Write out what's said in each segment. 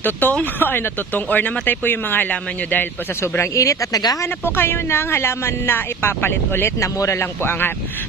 tutong ay natutong or namatay po yung mga halaman nyo dahil po sa sobrang init at naghahanap po kayo ng halaman na ipapalit ulit na mura lang po ang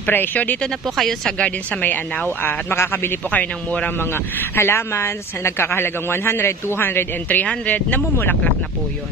presyo, dito na po kayo sa Garden sa May Anaw at makakabili po kayo ng murang mga halaman nagkakahalagang 100, 200 and 300 namumulaklak na po yun.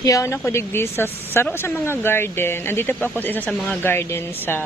Yan ako digdi sa saro sa mga garden. Andito po ako sa isa sa mga garden sa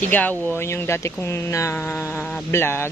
Tigawon, yung dati kong na vlog.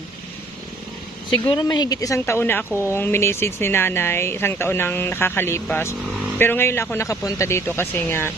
Siguro mahigit isang taon na akong minisage ni nanay, isang taon nang nakakalipas. Pero ngayon lang ako nakapunta dito kasi nga,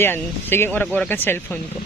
yan, siging urag-urag ang cellphone ko.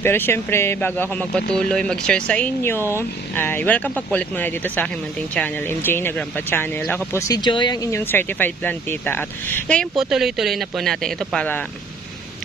Pero syempre, bago ako magpatuloy, mag-share sa inyo, ay welcome pagkulit muna dito sa aking munting channel, MJ na Grandpa Channel. Ako po si Joy, ang inyong certified plantita. At ngayon po, tuloy-tuloy na po natin ito para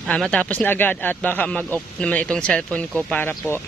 matapos na agad at baka mag-off naman itong cellphone ko para po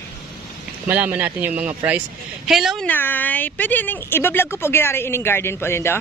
malaman natin yung mga price. Hello, Nay! Pwede ning ibablog ko po ginari ining garden po din do?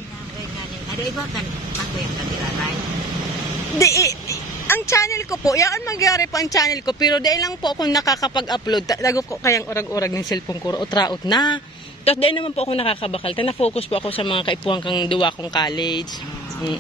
Ang channel ko po, yaan magyari po ang channel ko, pero dahil lang po ako nakakapag-upload, talaga po kayang urag-urag ng cellphone ko, o traot na. Tapos dahil naman po ako nakakabakal, na-focus po ako sa mga kaipuhan kang duwa kong college.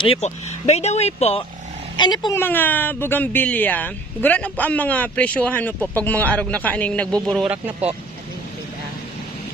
Yun po. By the way po, ano pong mga bugambilya, guran na po ang mga presyohan mo po pag mga arog na kaaning nagbubururak na po.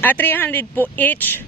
300 po each.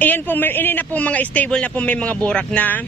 Iyan po, ini na po mga stable na po may mga burak na.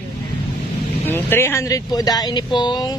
300 po dahil ini pong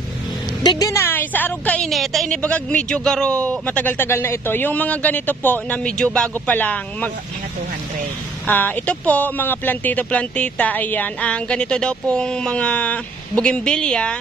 digdinay sa arog kainit, ini bagag medyo garo matagal-tagal na ito. Yung mga ganito po na medyo bago pa lang, mga 200. Ito po, mga plantito-plantita, ayan. Ang ganito daw pong mga bugimbilya,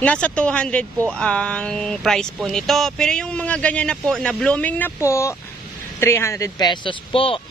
nasa 200 po ang price po nito. Pero yung mga ganyan na po, na blooming na po, 300 pesos po.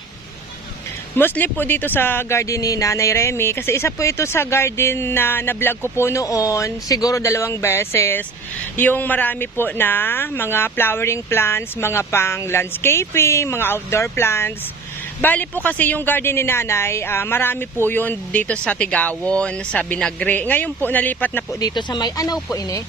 Mostly po dito sa garden ni Nanay Remy, kasi isa po ito sa garden na na-vlog ko po noon, siguro 2 beses. Yung marami po na mga flowering plants, mga pang landscaping, mga outdoor plants. Bali po kasi yung garden ni Nanay, marami po yun dito sa Tigawon, sa Binagre. Ngayon po, nalipat na po dito sa May Anaw po ini.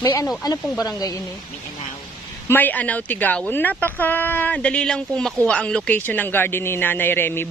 May ano pong barangay ini? May Anaw. May Anaw, Tigawon. Napaka-dali lang pong makuha ang location ng garden ni Nanay Remy,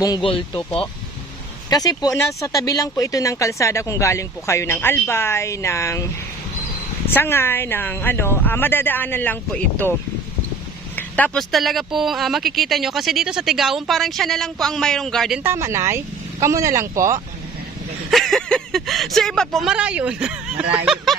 Bunggol to po. Kasi po, nasa tabi lang po ito ng kalsada kung galing po kayo ng Albay, ng Sangay, ng madadaanan lang po ito. Tapos talaga po makikita nyo kasi dito sa Tigawon parang siya na lang po ang mayroong garden. Tama, Nay? Kamu na lang po? So iba po, marayo na. Marayo na.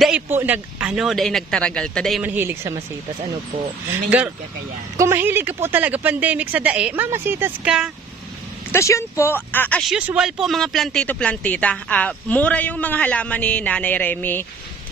Dai po, dai nagtaragal ta. Dai manhilig sa masitas. Ano po? Mahilig ka kaya? Kung mahilig ka po talaga, pandemic sa dae, mamasitas ka. Tapos yun po, as usual po mga plantito-plantita. Mura yung mga halaman ni Nanay Remy.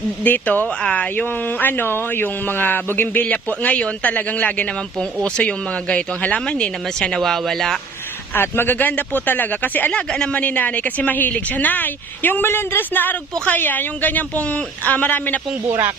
Dito, yung mga bugimbilya po ngayon, talagang lagi naman pong uso yung mga ganitong halaman, hindi naman siya nawawala. At magaganda po talaga kasi alaga naman ni Nanay kasi mahilig siya. Nay, yung melendres na arog po kaya, yung ganyan pong marami na pong burak.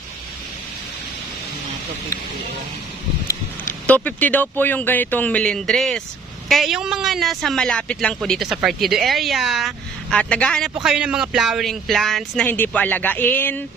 250 daw po yung ganitong melendres. Kaya yung mga nasa malapit lang po dito sa Partido area at naghahanap po kayo ng mga flowering plants na hindi po alagain,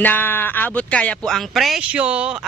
na abot kaya po ang presyo,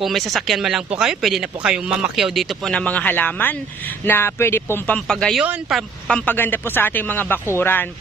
kung may sasakyan man lang po kayo, pwede na po kayong mamakyaw dito po ng mga halaman na pwede pong pampagayon, pampaganda po sa ating mga bakuran.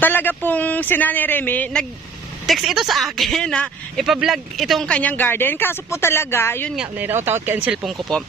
Talaga pong si Nanay Remy, nag-text ito sa akin na ipa-vlog itong kanyang garden. Kaso po talaga, yun nga, nairaot-out ka ang cellphone ko po.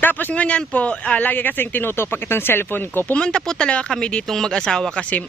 Tapos ngunyan po, lagi kasing tinutupak itong cellphone ko. Pumunta po talaga kami ditong mag-asawa kasi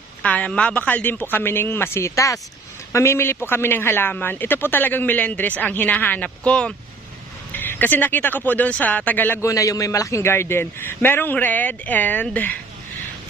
mabakal din po kami ng masitas. Mamimili po kami ng halaman. Ito po talagang melendres ang hinahanap ko. Kasi nakita ko po doon sa Tagalaguna yung may malaking garden. Merong red and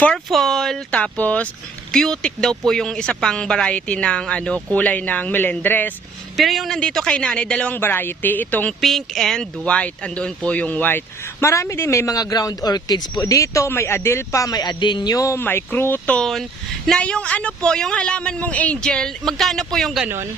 purple, tapos cutic daw po yung isa pang variety ng kulay ng melendres. Pero yung nandito kay Nanay, 2 variety, itong pink and white. Andoon po yung white. Marami din, may mga ground orchids po dito, may adilpa, may adenium, may crouton. Na yung po, yung halaman mong angel, magkano po yung ganon?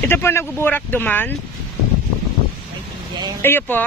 Ito po nagbuburak duman. Iyo po.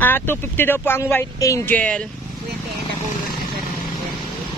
250 250 daw po ang white angel.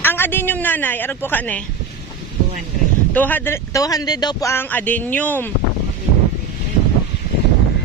Ang adenium, Nanay, arag po ka ne? 200 daw po ang adenium.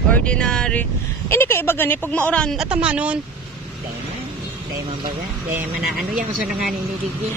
ordinary. Hindi kay iba gani pag mauran at tamanon. Dahil man baga. Dahil man na ano yan. So nanganin ni Digdi.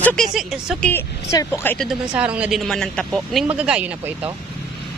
Suki, sir po, ka ito duman sa harong na dinuman ng tapo. Ning magagayo na po ito.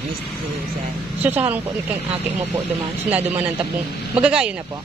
Miss Susan. So sa harong po, kang aki mo po duman. Sila duman ng tapong. Magagayo na po.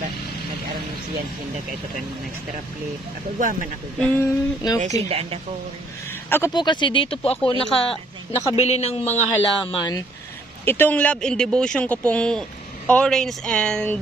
Nag-aral mo siyan. Hindi ka ito kan mga extra plate. Ako guwaman ako dyan. Dahil Okay. sindaan da ko. Ako po kasi dito po ako nakabili ng mga halaman. Itong Love and Devotion ko pong orange and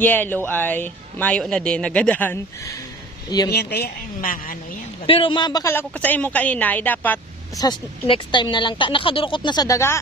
yellow ay mayo na din, nagadan. Yun. Yan kaya ang maano yan. Pero mabakal ako kasi mo kanina ay dapat sa next time na lang. Nakadurukot na sa daga.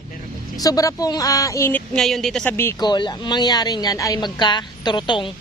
Sobra pong init ngayon dito sa Bicol. Mangyari niyan ay magkaturutong.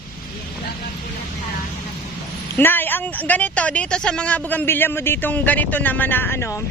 Nay, ang ganito dito sa mga bugambilya mo ditong ganito naman na ano.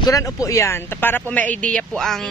Kuran upo yan. Para po may idea po ang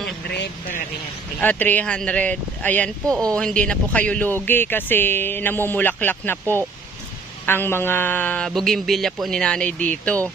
300. Ayan po, hindi na po kayo lugi kasi namumulaklak na po ang mga bugimbilya po ni nanay dito.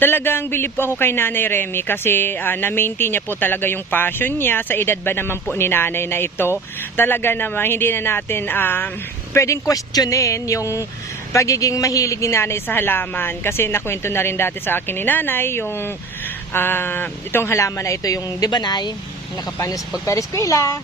Talagang bilib po ako kay Nanay Remy kasi na-maintain niya po talaga yung passion niya sa edad ba naman po ni nanay na ito. Talaga naman hindi na natin pwedeng questionin yung pagiging mahilig ni nanay sa halaman kasi nakwento na rin dati sa akin ni nanay yung itong halaman na ito yung di ba nay nakapano sa pagpereskwela.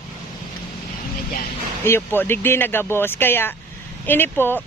Iyo po, digdi nagabos. Kaya ini po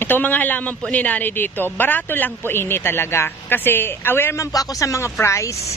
itong mga halaman po ni nanay dito, barato lang po ini talaga. Kasi aware man po ako sa mga price.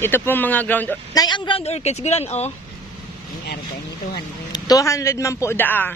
Ito po mga ground nay ang ground orchids gulan oh. 200 man po daa.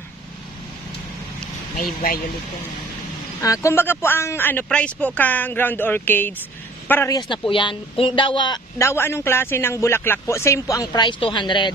May violet po. Kumbaga po ang price po kang ground orchids, parehas na po 'yan. Kung dawa anong klase ng bulaklak po, same po ang price 200.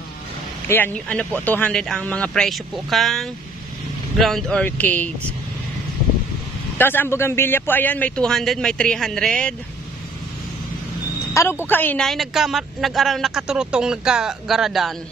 Ayan, po 200 ang mga presyo po kang ground orchids. Tapos ang bougainvillea po ayan may 200, may 300. Araw ko kainay nag-aral nakaturutong nagkagaradan.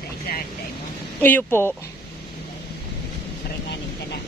Sa isa mo. Iyo po. Maranganin ka na.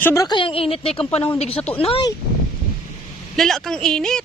Sobra kayang init na ikang panahon di sa tunay. Lala kang init.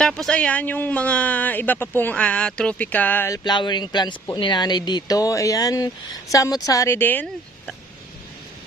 Tapos ayan yung mga iba pa pong tropical flowering plants po ni nanay dito. Ayan, samot-sari din.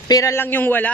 Pera lang yung wala.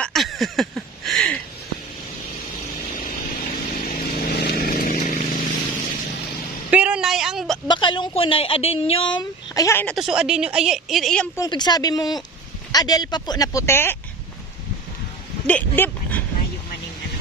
Pero nay, ang bakalong ko nay, adenium. Ay, hain na to so adenium. Ay, iyan pong pigsabi mong adel pa po na puti.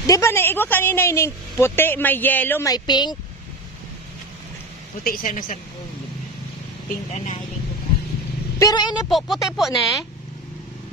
Di ba na igwa kanina yung puti, may yellow, may pink? Puti siya na sa pink na iling ko ka. Pero ini po, puti po ne?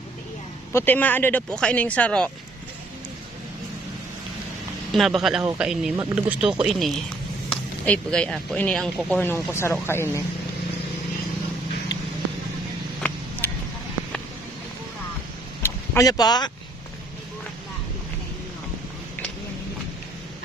Puti yan. Puti maano daw po kaining saro. Mabakal ako kaini. Gusto ko ini. Ay, pagay po. Ini ang kukuhanon ko saro kaini. Ano pa?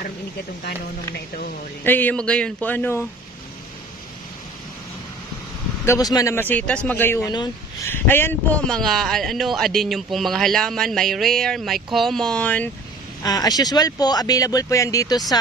Aram ini katong kanonong na ito. Ay, yung magayon po ano. Gabos man na masitas, magayunon. Ayan po, mga adenium pong mga halaman. May rare, may common. As usual po, available po yan dito sa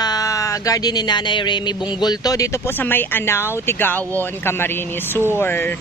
garden ni Nanay Remy Bunggulto. Dito po sa May Anaw, Tigawon, Camarines Sur.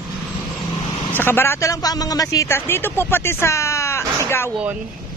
Sa kabarato lang po ang mga masitas. Dito po pati sa Tigawon.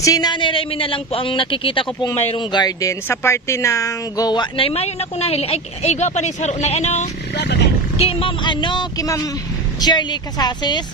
Si Nanay Remy na lang po ang nakikita ko pong mayroong garden sa parte ng Goa. Nay, mayo na ko nahiling. Ay, iga pa rin sa Nay, Kay Ma'am Shirley Casasis.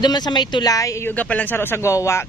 Duman sa may tulay, iuga pa lang sa Goa.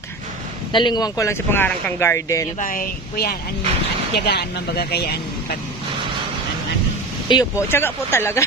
Nalinguan ko lang si pangarang kang garden. Diba, kuya, tiyagaan man baga kaya pag Iyo po, tiyaga po talaga.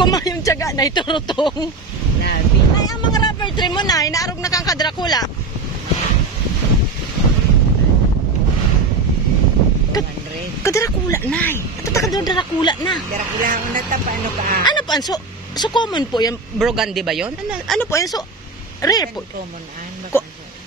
Kung yung tiyaga na iturutong. Labi. Ay, ang mga rubber tree mo na, inaarog na kang kadrakula. Kadrakula na. Ito kadrakula na. Kadrakula na ta paano ka? Ano po? So common po yan. Burgundy ba yun? Ano po yan? So rare po. Common an.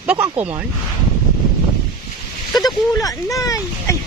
Bako ang common? Kadakula na. Ay.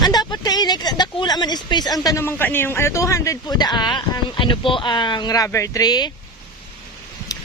Ang dapat kayo dakula man space ang tanong ka niyong 200 po daa ang ang rubber tree.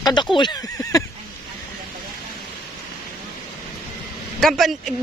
Kadakula.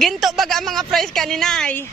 Ginto baga ang mga price kaninay.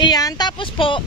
Iyan, tapos po,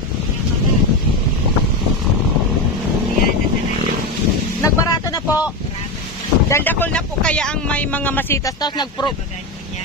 nagbarato na po. Daldakol na po kaya ang may mga masitas. Tapos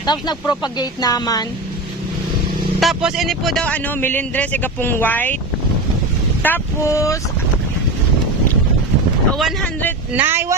nagpropagate naman. Tapos ini po daw milindres, iga pong white. Tapos 100 nay o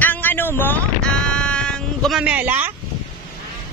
ang mo, ang gumamela.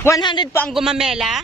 100 po ang gumamela.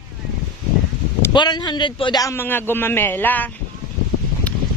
100 po da ang mga gumamela.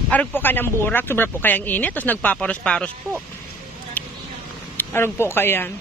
Arog po kanang burak, sobra po kayang init, tapos nagpaparos-paros po. Arog po kayan.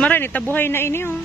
Maranita, buhay na ini oh.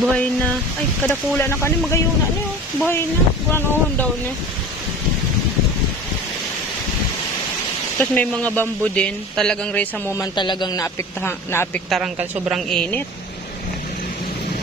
Buhay na. Ay, kadakula na kanin, magayon na niyo. Buhay na. Buwan ohon daw ni. Tapos may mga bamboo din. Talagang resa mo man talagang naapektaran ka sobrang init.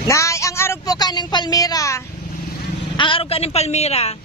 Nay, ang arog po kaning palmira. Ang arog kaning palmira.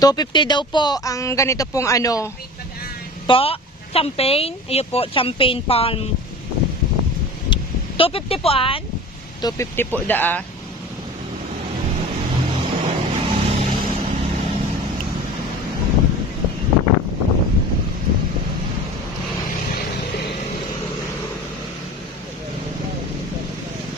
250 daw po ang ganito pong po, champagne. Ayun po, champagne palm. 250 po 250 po daa.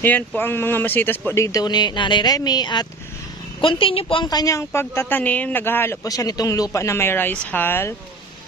Ayan po ang mga masitas po dito ni Nanay Remy at continue po ang kanyang pagtatanim. Naghahalo po siya nitong lupa na may rice hull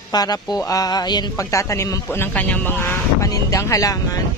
para po yan pagtataniman po ng kanyang mga panindang halaman.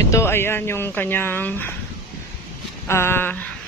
Ito ayan yung kanyang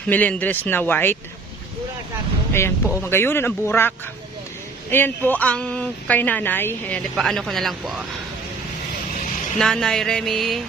milindres na white. Ayan po, magayunan ang burak. Ayan po ang kay nanay. Ayan, paano ko na lang po. Nanay Remy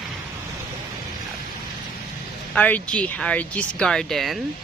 RG's Garden,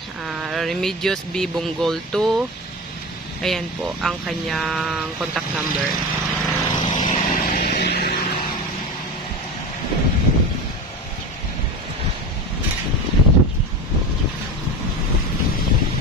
Remedios B. Bonggol 2. Ayan po ang kanyang contact number.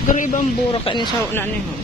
Kung ibang burak ka ni sa una niyo.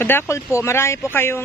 Kadakol po, marami po kayong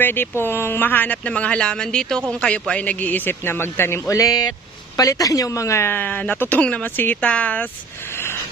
pwede pong mahanap ng mga halaman dito kung kayo po ay nag-iisip na magtanim ulit. Palitan yung mga natutong na masitas.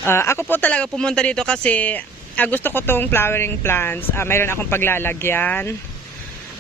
Ako po talaga pumunta dito kasi gusto ko tong flowering plants. Mayroon akong paglalagyan.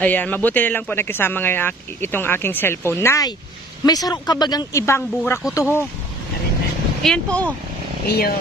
Ayan, mabuti na lang po nakisama ngayon itong aking cellphone. Nay, may saro ka bagang ibang burak ko to ho? Ayan po. Iyo.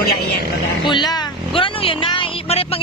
Pula yan baga. Pula. Gurano yan, Nay? Maripang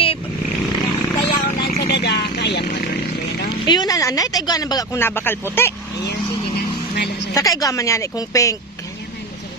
Kaya unan sa dada, kaya mo nun siya, no? Ayun na, anay, tayo na baga kung nabakal puti. Ayun, sige na. Malo sa Saka igaman yan kung pink. Kaya malo sa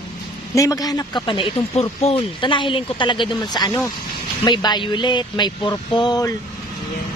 Nay, maghanap ka pa na itong purple. Tanahiling ko talaga duman sa may violet, may purple.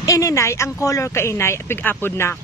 Ayun. Nay, ang color ka inay, pig-apod na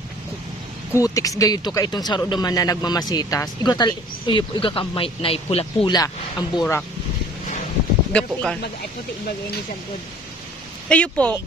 kutiks gayud to ka itong saro duman na nagmamasitas. Iga ka may nay pula-pula ang burak. Gapo ka. Ay, puti bagay ni sa good. Iyo po.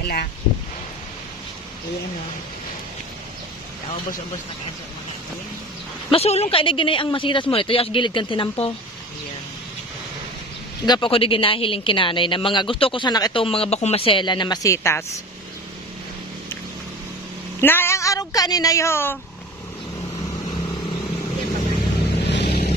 Wala. Ayun, no? Ubos-ubos na kaso mga yan. Masulong ka na ginay ang masitas mo. Ito yung gilid kang tinampo. Ayun. Gapo ko di ginahiling kinanay na mga gusto ko sana itong mga bakong masela na masitas. Nay, ang arog ka ni Nayo.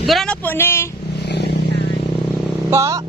Gurano po ni? Po?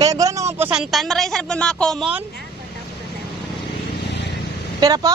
Kaya guro naman po santan. Marami sana po mga common. Pero po?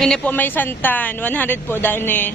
Hindi po may santan. 100 po dahil eh.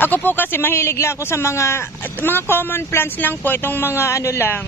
Ako po kasi mahilig lang ako sa mga common plants lang po. Itong mga lang.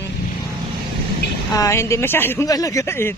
Hindi masyadong alagain.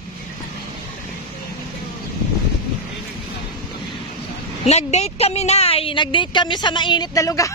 Nag-date kami, Nay. Nag-date kami sa mainit na lugar.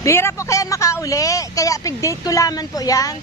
Bihira po kaya makauli. Kaya pig-date ko lamang po yan.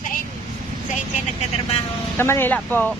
Saan siya nagtatrabaho? Sa Manila po.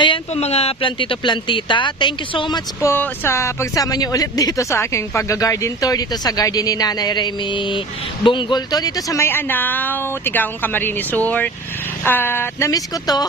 Ayan po mga plantito-plantita. Thank you so much po sa pagsama nyo ulit dito sa aking pag-garden tour. Dito sa garden ni Nanay Remy Bonggol to. Dito sa May Anaw, Tigaong Camarines Sur. At na-miss ko to.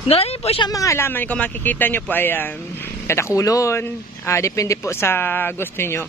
Marami po siyang mga halaman. Kung makikita nyo po, ayan, kadakulon. Depende po sa gusto nyo.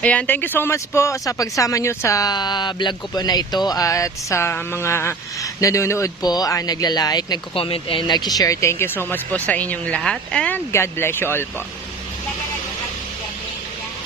Ayan, thank you so much po sa pagsama nyo sa vlog ko po na ito at sa mga nanonood po, nagla-like, nagko-comment and nag-share. Thank you so much po sa inyong lahat and God bless you all po.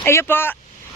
Ayun po,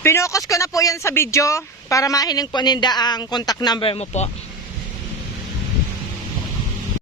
pinokos ko na po yan sa video para mahiling po ninda ang contact number mo po.